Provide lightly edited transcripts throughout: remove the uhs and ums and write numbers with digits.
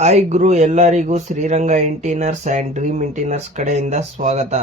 Hi ಗುರು, ಎಲ್ಲರಿಗೂ Sriranga interiors and dream interiors ಕಡೆಯಿಂದ ಸ್ವಾಗತ.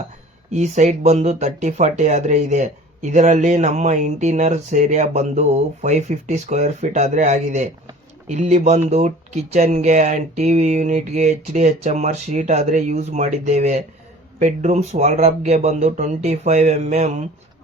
ಈ ಸೈಟ್ ಬಂದು 30-40 ಆದರೆ ಇದೆ. ಇದರಲ್ಲಿ ನಮ್ಮ ಇಂಟೀರಿಯರ್ಸ್ ಏರಿಯಾ ಬಂದು 550 ಸ್ಕ್ವೇರ್ ಫೀಟ್ ಆದರೆ ಆಗಿದೆ. ಇಲ್ಲಿ ಬಂದು ಕಿಚನ್ಗೆ ಆ್ಯಂಡ್ ಟಿವಿ ಯೂನಿಟ್ಗೆ HDHMR ಶೀಟ್ ಆದರೆ ಯೂಸ್ ಮಾಡಿದ್ದೇವೆ. ಬೆಡ್ರೂಮ್ಸ್ ವಾಲ್ಡ್ರಾಪ್ಗೆ ಬಂದು 25 mm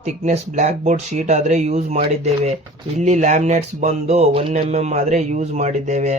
thickness black board sheet ಆದರೆ ಯೂಸ್ ಮಾಡಿದ್ದೇವೆ. ಇಲ್ಲಿ ಲ್ಯಾಮಿನೇಟ್ಸ್ ಬಂದು 1 mm ಆದರೆ ಯೂಸ್ ಮಾಡಿದ್ದೇವೆ.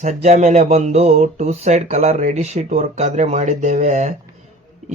ಸಜ್ಜಾ ಮೇಲೆ ಬಂದು 2 side colour ready sheet work ಆದ್ರೆ ಮಾಡಿದ್ದೇವೆ.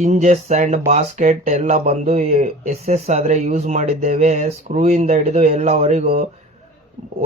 ಇಂಜಸ್ ಅಂಡ್ ಬಾಸ್ಕೆಟ್ ಎಲ್ಲ ಬಂದು SS ಆದ್ರೆ ಯೂಸ್ ಮಾಡಿದ್ದೇವೆ. ಸ್ಕ್ರೂ ಇಂದ ಹಿಡಿದು ಎಲ್ಲವರೆಗೂ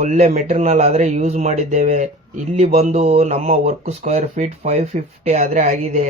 ಒಳ್ಳೆ ಮೆಟೀರಿಯಲ್ ಆದ್ರೆ ಯೂಸ್ ಮಾಡಿದ್ದೇವೆ. ಇಲ್ಲಿ ಬಂದು ನಮ್ಮ ವರ್ಕ್ ಸ್ಕ್ವೇರ್ ಫೀಟ್ 550 ಆದ್ರೆ ಆಗಿದೆ.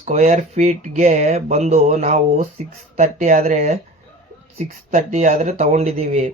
ಸ್ಕ್ವೇರ್ ಫೀಟ್ಗೆ ಬಂದು ನಾವು 630 ಆದ್ರೆ ತಗೊಂಡಿದೀವಿ.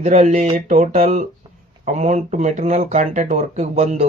ಇದರಲ್ಲಿ total amount material contract work ಬಂದು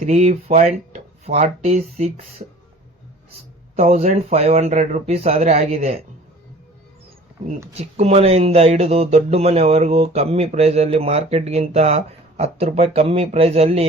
3,46,500 ರೂಪೀಸ್ ಆದ್ರೆ ಆಗಿದೆ. ಚಿಕ್ಕ ಮನೆಯಿಂದ ಹಿಡಿದು ದೊಡ್ಡ ಮನೆವರೆಗೂ ಕಮ್ಮಿ ಪ್ರೈಸ್ ಅಲ್ಲಿ, ಮಾರ್ಕೆಟ್ಗಿಂತ 10 ರೂಪಾಯಿ ಕಮ್ಮಿ ಪ್ರೈಸ್ ಅಲ್ಲಿ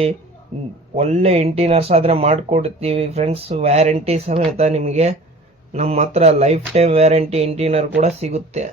ಒಳ್ಳೆ ಇಂಟೀರಿಯರ್ಸ್ ಆದ್ರೆ ಮಾಡ್ಕೊಡ್ತೀವಿ ಫ್ರೆಂಡ್ಸ್. ವ್ಯಾರಂಟಿ ಸಮೇತ ನಿಮಗೆ ನಮ್ಮ ಹತ್ರ ಲೈಫ್ ಟೈಮ್ ವ್ಯಾರಂಟಿ ಇಂಟೀರಿಯರ್ ಕೂಡ ಸಿಗುತ್ತೆ.